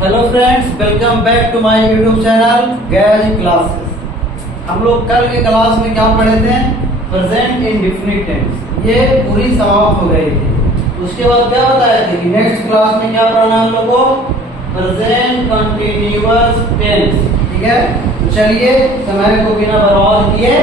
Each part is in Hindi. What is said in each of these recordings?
Hello friends, welcome back to my YouTube channel गैज क्लासेस। हम लोग कल के क्लास में क्या पढ़े थे? Present indefinite tense. ये पूरी समाप्त हो गई थी। उसके बाद क्या बताया था कि नेक्स्ट क्लास में क्या पढ़ना हम लोग को? Present continuous tense. ठीक है, तो चलिए समय को बिना बर्बाद किए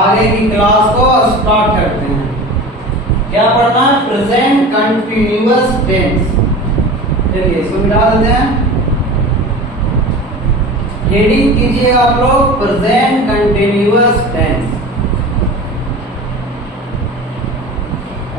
आगे की क्लास को स्टार्ट करते हैं। क्या पढ़ना है? Present continuous tense. चलिए इसको मिटा देते हैं। हेडिंग कीजिएगा आप लोग प्रेजेंट कंटीन्यूअस टेंस।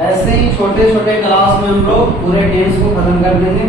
ऐसे ही छोटे छोटे क्लास में हम लोग पूरे टेंस को खत्म कर देंगे।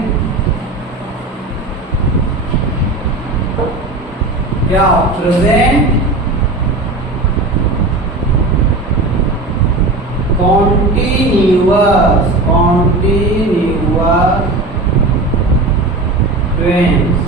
क्या? Present continuous tense.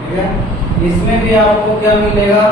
ठीक है, इसमें भी आपको क्या मिलेगा?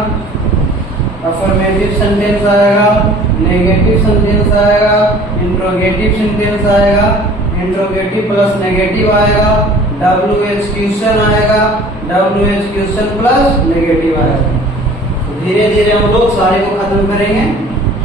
अफर्मेटिव सेंटेंस आएगा, नेगेटिव सेंटेंस आएगा, इंट्रोगेटिव सेंटेंस आएगा, इंट्रोगेटिव प्लस नेगेटिव आएगा, WH क्वेश्चन आएगा, WH क्वेश्चन प्लस नेगेटिव आएगा। तो धीरे धीरे हम लोग सारे को खत्म करेंगे।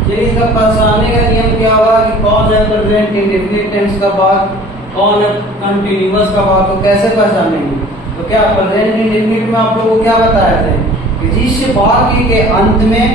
चलिए इसका पहचानने का नियम क्या होगा कि कौन है प्रेजेंट इंडेफिनिट टेंस का भाग, कौन है कंटीन्यूअस का भाग, तो कैसे पहचानेंगे? तो क्या प्रेजेंट इंडेफिनिट में आप लोगों को क्या बताया था कि जिस वाक्य के अंत में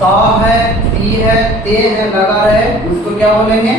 ता है, ती है, ते है लगा रहे, उसको क्या बोलेंगे?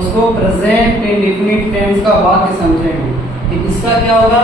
उसको प्रेजेंट इंडेफिनिट टेंस का वाक्य समझेंगे। कि इसका क्या होगा?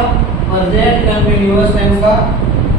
प्रेजेंट कंटीन्यूअस टेंस का।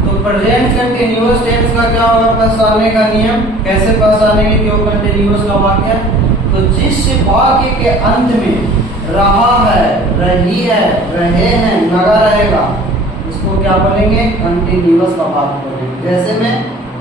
तो प्रेजेंट कंटीन्यूअस टेंस का क्या होगा पहचानने का नियम? कैसे पहचानेंगे कि वो कंटीन्यूअस का वाक्य है? तो जिस वाक्य के अंत में रहा है, रही है, रहे हैं लगा रहेगा, उसको क्या बोलेंगे? कंटीन्यूअस का वाक्य बोलेंगे। जैसे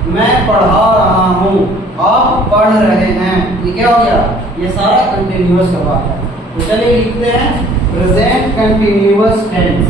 मैं पढ़ा रहा हूँ, आप पढ़ रहे हैं, ये क्या हो गया? ये सारा कंटीन्यूअस का वाक्य है। तो चलिए लिखते हैं प्रेजेंट कंटीन्यूअस टेंस।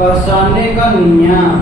पहचानने का नियम,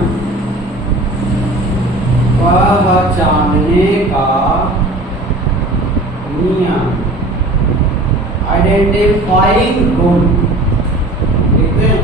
पहचानने का नियम, आइडेंटिफाइंग रूल लिखते हैं।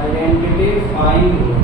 Identifying rule,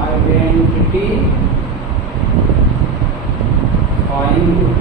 identity frying rule,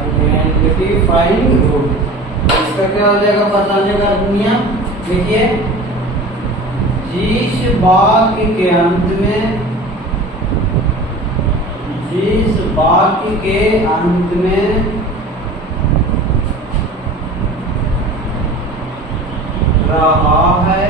identifying rule. इसका क्या हो जाएगा पहचानने का नियम? देखिए, जिस वाक्य के अंत में, जिस वाक्य के अंत में रहा है,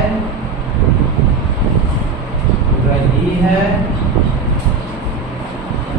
रही है,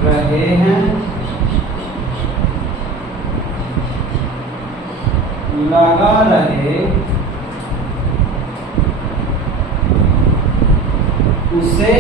रहे हैं, लगा रहे, उसे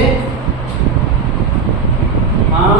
हम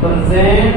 प्रेजेंट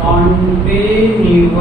कॉन्टिन्यूअस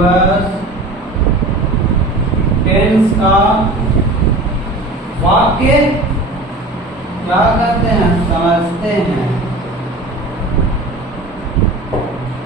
टेंस का वाक्य क्या करते हैं? समझते हैं।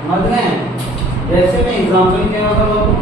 समझ गए? जैसे मैं एग्जाम्पल क्या होगा लोगों?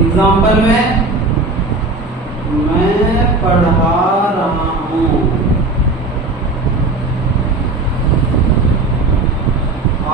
एग्जाम्पल में मैं पढ़ा रहा हूँ,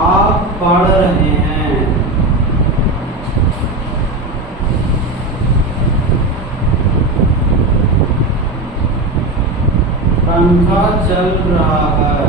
आप पढ़ रहे हैं। पंखा चल रहा है,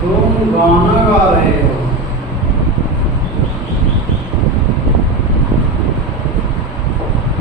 तुम गाना गा रहे हो।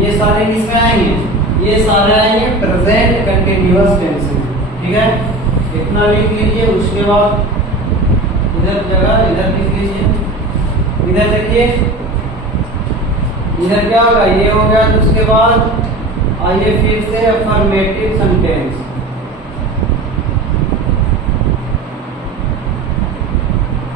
ये सारे किसमें आएंगे? ये सारे आएंगे प्रेजेंट कंटीन्यूअस टेंस में। ठीक है, इतना लिख लीजिए। उसके बाद इधर जगह इधर लिख लीजिए। इधर देखिए, इधर क्या होगा? ये हो गया। तो उसके बाद आइए फिर से अफर्मेटिव सेंटेंस।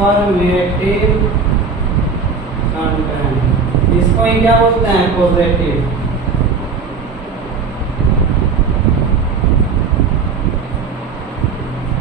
अफर्मेटिव सेंटेंस, इसको ही क्या बोलते हैं? पॉजिटिव।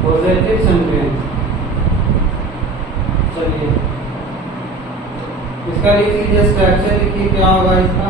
Positive sentence. चलिए इसका लिख लीजिए, स्ट्रक्चर लिखिए, क्या होगा इसका,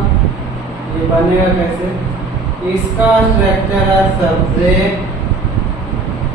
ये बनेगा कैसे? इसका स्ट्रक्चर है subject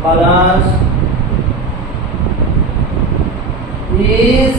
plus is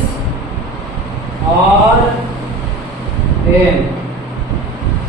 or am,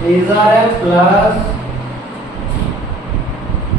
is or am plus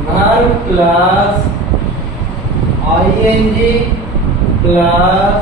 verb plus ing plus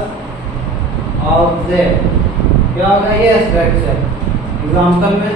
object. क्या होगा ये स्ट्रक्चर? एग्जाम्पल में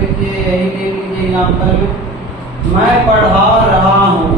देखिए, यही ले लीजिए एग्जाम्पल में, मैं पढ़ा रहा हूँ,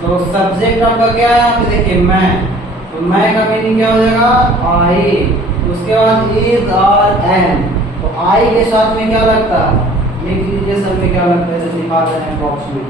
तो सब्जेक्ट आपका क्या है? आप देखिए मैं, तो मैं का मीनिंग क्या हो जाएगा? आई। उसके बाद इज और एम, तो आई के साथ में क्या लगता है? लिख लीजिए सब में क्या लगता है, जैसे दिखा रहे हैं बॉक्स में।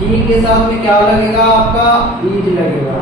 ही के साथ में क्या लगेगा आपका? इज लगेगा।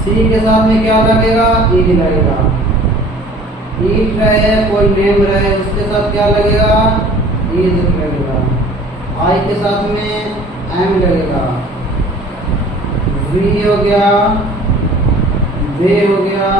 सी के साथ में क्या लगेगा? इज लगेगा। ईट रहे, कोई नेम रहे, उसके साथ क्या लगेगा? इज लगेगा। आई के साथ में एम लगेगा। वी हो गया, दे हो गया,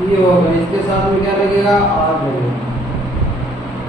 ये हो गया, इसके साथ में क्या लगेगा? आर लगेगा।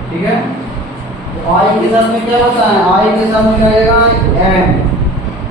ठीक है, तो आई के साथ में क्या होता है? आई के साथ में लगेगा एम,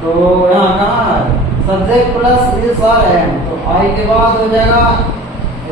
तो यहाँ कहाँ है? सब्जेक्ट प्लस इज और एम, तो आई के बाद हो जाएगा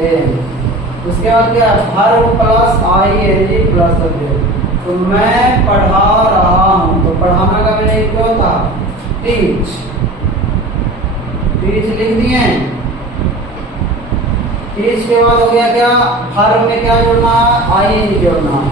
एम। उसके बाद क्या? Verb plus I N G plus subject. तो मैं पढ़ा रहा हूँ, तो पढ़ाना का मीनिंग क्या होता? टीच। टीच लिख दिए। टीच के बाद हो गया क्या? वर्ब में क्या जोड़ना है? आई एन जी जोड़ना है,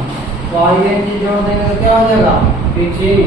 तो आई एन जी जोड़ देंगे तो क्या हो जाएगा? टीचिंग।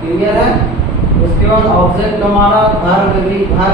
क्लियर है? उसके बाद ऑब्जेक्ट हमारा वर्ब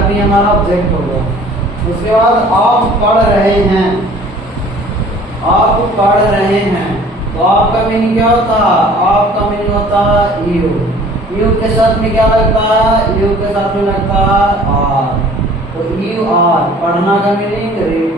भी हमारा ऑब्जेक्ट हो गया। उसके बाद आप पढ़ रहे हैं, आप पढ़ रहे हैं, तो आपका मीनिंग क्या होता है? आपका मीनिंग होता है यू। यू के साथ में क्या लगता है? यू के साथ में लगता है आर, तो यू आर। पढ़ना का मीनिंग रीड।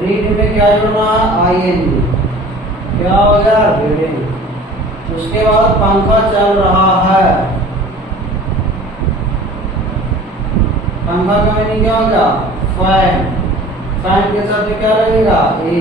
रीड में क्या जोड़ना है? आई एन जी, क्या हो गया? रीडिंग। उसके बाद पंखा चल रहा है, पंखा का मीनिंग क्या होगा? फैन। फैन के साथ में क्या लगेगा? ए।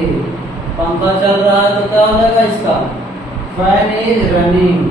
पंखा चल रहा है तो क्या हो जाएगा इसका? Fan is running.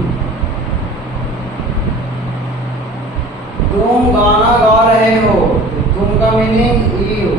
तुम गाना गा रहे हो, तो तुम का मीनिंग यू।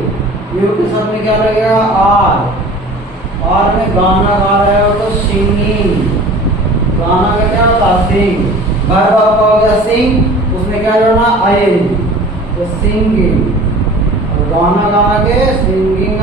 यू के साथ में क्या लगेगा? आर। आर में गाना गा रहे हो तो सिंगिंग। गाना का क्या होता? सिंग। वर्ब आपका हो गया सिंग, उसमें क्या जोड़ना? आई, तो सिंगिंग। और गाना गाना के सिंगिंग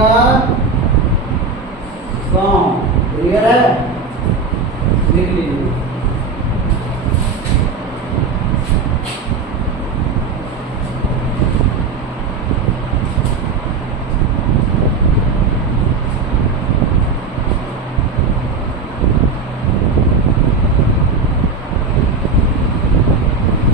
सॉन्ग। क्लियर है? लिख लीजिए।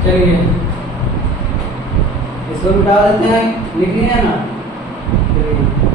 चलिए इसको मिटा देते हैं, लिख लिया ना? चलिए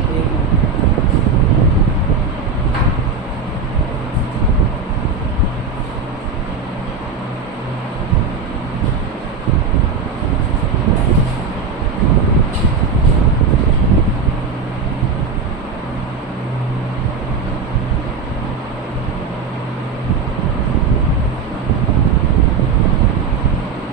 ठीक है।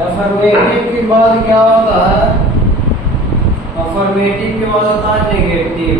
अफर्मेटिव के बाद क्या होता है? अफर्मेटिव के बाद होता है नेगेटिव।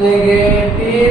Negative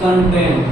sentence.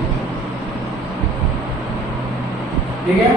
ठीक है,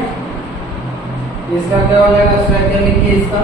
इसका क्या हो जाएगा? स्ट्रक्चर लिखिए इसका।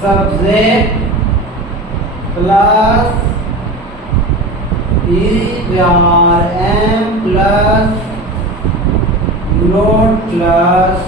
Subject plus ERM plus note plus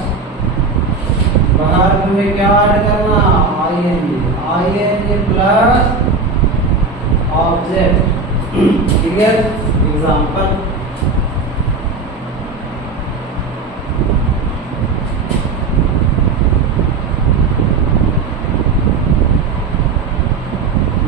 बाहर में क्या ऐड करना, ING प्लस ऑब्जेक्ट। ठीक है, एग्जाम्पल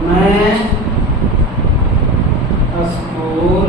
मैं स्कूल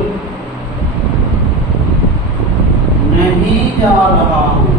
नहीं जा रहा हूँ।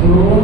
तुम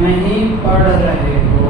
नहीं पढ़ रहे हो।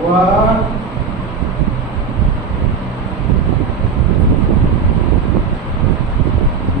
वह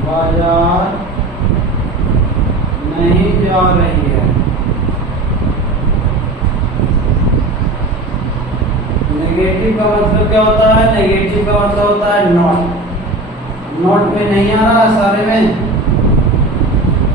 बाजार नहीं जा रही है। नेगेटिव का मतलब क्या होता है, नेगेटिव का मतलब होता है नॉट। नोट में नहीं आ रहा सारे में,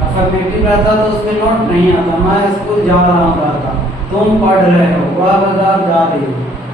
अफर्मेटिव रहता तो उसमें नोट नहीं आता। मैं स्कूल जा रहा हूँ कहता, तुम पढ़ रहे हो, वह बाजार जा रही हो।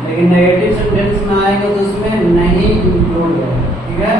लेकिन नेगेटिव सेंटेंस में आएगा तो उसमें नहीं इंक्लूड है। ठीक है,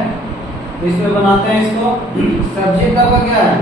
तो इसमें बनाते हैं इसको। सब्जेक्ट आपका क्या है,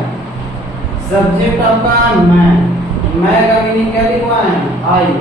सब्जेक्ट आपका मैं का मीनिंग क्या लिखवा है, आई।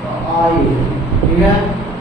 तो आई, ठीक है,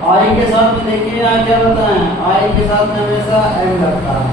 आई के साथ में देखिए यहाँ क्या होता है, आई के साथ में हमेशा एम लगता है।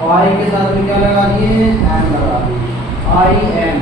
और आई के साथ में क्या लगा दिए, एम लगा दिए, IM।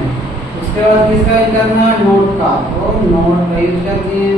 उसके बाद किसका यूज करना है, नोट का। तो नोट का यूज कर दिए।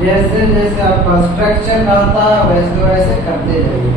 जैसे जैसे आपका स्ट्रक्चर आता है वैसे वैसे करते जाइए।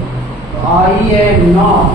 तो IM नॉट।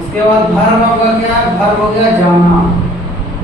उसके बाद वर्ब आपका क्या है, वर्ब हो गया जाना।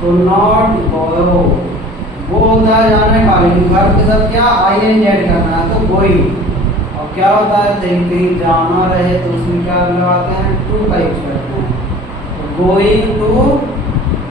तो नॉट गो, वो होता है जाने का, लेकिन वर्ब के साथ क्या IN ऐड करना है, तो गोइंग। और क्या होता है, कहीं जाना रहे तो उसमें क्या लगाते हैं, टू का यूज करते हैं। तो गोइंग टू,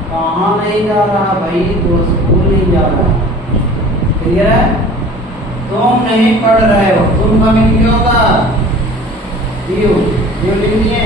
कहाँ नहीं जा रहा भाई, तो स्कूल नहीं जा रहा। क्लियर है, तुम नहीं पढ़ रहे हो। तुम का मीनिंग क्या होता है, यू लिख दिए।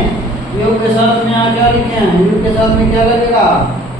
यू के साथ में क्या लिखे हैं, यू के साथ में क्या लगेगा,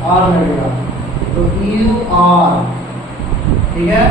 आर लगेगा। तो UR, ठीक है,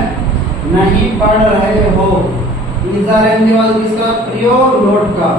नहीं पढ़ रहे हो। इज़ार के बाद किसका प्रयोग, नोट का।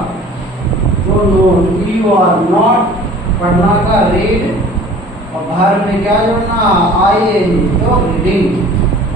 तो नोट, UR नॉट, पढ़ना का रीड, और वर्ब में क्या जोड़ना, IN, तो रीडिंग।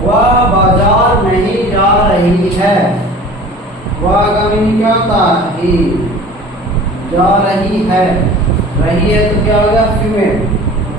वह बाजार नहीं जा रही है। वह का मीनिंग क्या होता है, ही। जा रही है, रही है तो क्या होगा, फीमेल।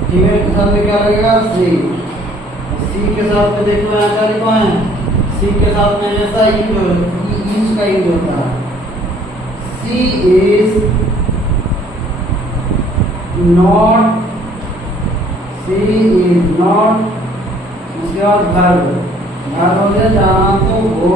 फीमेल के साथ में क्या लगेगा, सी के साथ में देखो यहाँ क्या लिखा है, सी के साथ में ऐसा यूज का यूज होता है। C is not, C is not. उसके बाद वर्ब हो गया जाना, तो वो,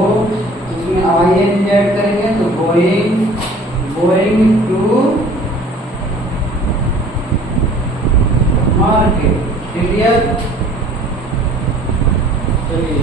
उसमें IN ऐड करेंगे तो गोइंग टू मार्केट। क्लियर, चलिए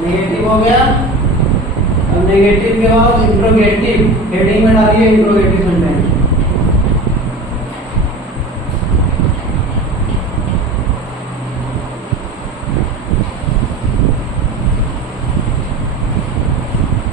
नेगेटिव हो गया। अब नेगेटिव के बाद इंट्रोगेटिव, हेडिंग में डालिए इंट्रोगेटिव सेंटेंस।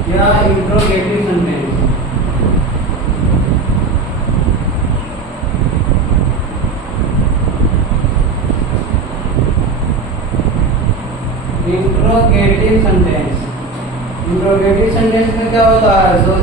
क्या interrogative sentence, interrogative sentence. Interrogative sentence में क्या होता है, तो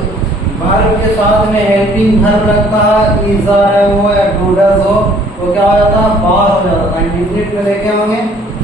वर्ब के साथ में हेल्पिंग वर्ब लगता है, इज हो या डू डज हो, तो क्या हो जाता है, बार हो जाता है। इंडिफिनिट में देखे होंगे,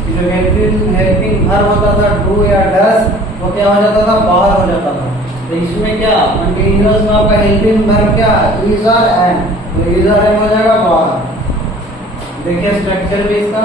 जो हेल्पिंग वर्ब होता था डू या डज, वो क्या हो जाता था, बार हो जाता था। तो इसमें क्या कंटीन्यूअस में आपका हेल्पिंग वर्ब क्या, इज एम, तो इज एम हो जाएगा बार। देखिए स्ट्रक्चर भी इसका,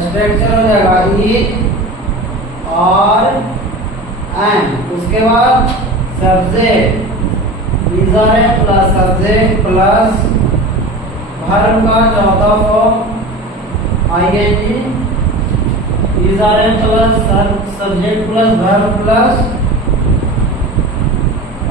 स्ट्रक्चर हो जाएगा इज और एम। उसके बाद subject, is are am plus subject plus verb का चौथा form I N G, is are am plus subject plus verb plus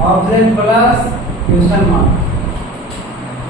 object plus question mark.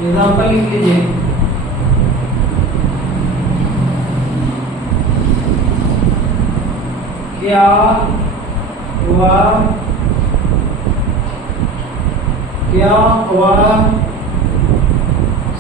Example लिख लीजिए। क्या वह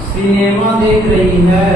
सिनेमा देख रही है?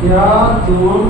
क्या तुम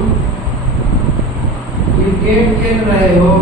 क्रिकेट खेल रहे हो?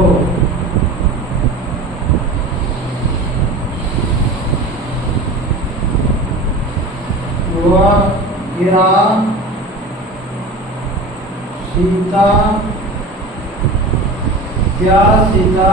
क्या सीता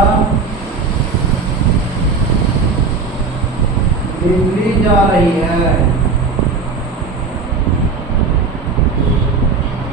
दिल्ली जा रही है?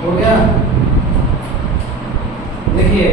हो गया। देखिए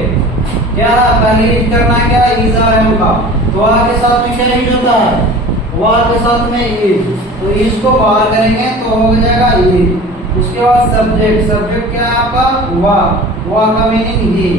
क्या पहले यूज करना है, क्या इज आर एम का, तो आ के साथ में क्या यूज होता है? वाह के साथ में इज, तो इज को बाहर करेंगे तो हो जाएगा इज। उसके बाद सब्जेक्ट, सब्जेक्ट क्या है आपका? वाह का मीनिंग ही,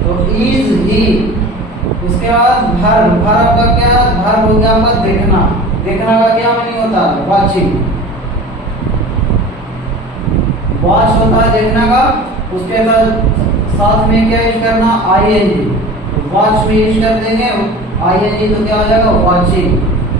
तो इज ही। उसके बाद वर्ब, वर्ब का क्या? वर्ब हो गया आपका देखना, देखना का क्या मीनिंग होता है? वाचिंग, वॉच होता है देखना का। उसके साथ में क्या यूज करना? आईएनजी, वॉच में यूज कर देंगे आईएनजी, तो क्या हो जाएगा? वाचिंग।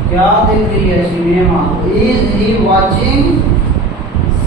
क्या देख रही है? Cinema. Is he watching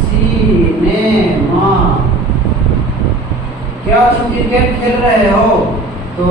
cinema. क्या तुम क्रिकेट खेल रहे हो? तो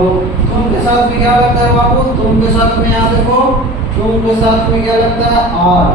तुम के साथ में क्या लगता है बाबू? तुम के साथ में यहाँ देखो, तुम के साथ में क्या लगता है? आर,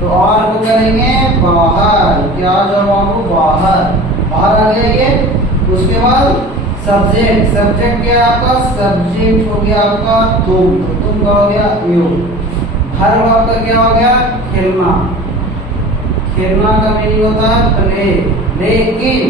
तो आर को करेंगे बाहर। क्या जो बाबू? बाहर, बाहर आ गया ये। उसके बाद सब्जेक्ट, सब्जेक्ट क्या है आपका? सब्जेक्ट हो गया आपका तुम, तो तुम का हो गया यू। वर्ब आपका क्या हो गया? खेलना, खेलना का मीनिंग होता है प्ले, लेकिन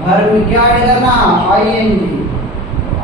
वर्ब में क्या ऐड करना? आईएनजी,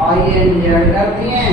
आईएनजी ऐड करती हैं।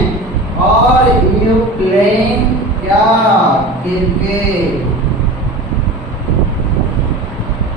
और यू प्लेइंग क्या? क्रिकेट।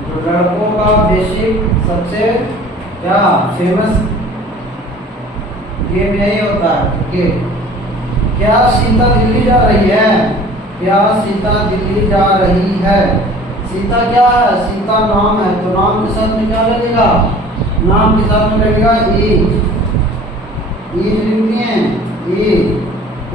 जो लड़कों का बेसिक सबसे क्या फेमस गेम यही होता है क्रिकेट। क्या सीता दिल्ली जा रही है? क्या सीता दिल्ली जा रही है? सीता क्या है? सीता नाम है, तो नाम के साथ में क्या लगेगा? नाम के साथ में लगेगा इज लिखते हैं इज।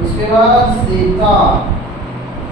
उसके बाद सीता,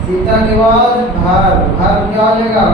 सीता के बाद वर्ब, वर्ब क्या आ जाएगा?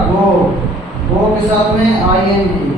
गो के साथ में आईएनजी,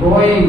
गोइंग,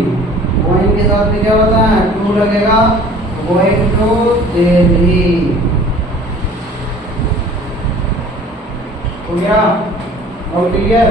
गोइंग के साथ में क्या होता है? टू लगेगा, गोइंग टू दिल्ली। हो गया और क्लियर?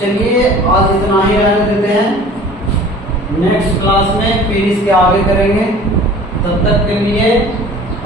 चलिए आज इतना ही रहने देते हैं, नेक्स्ट क्लास में फिर इसके आगे करेंगे। तब तक के लिए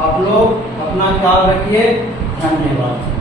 आप लोग अपना ख्याल रखिए। धन्यवाद।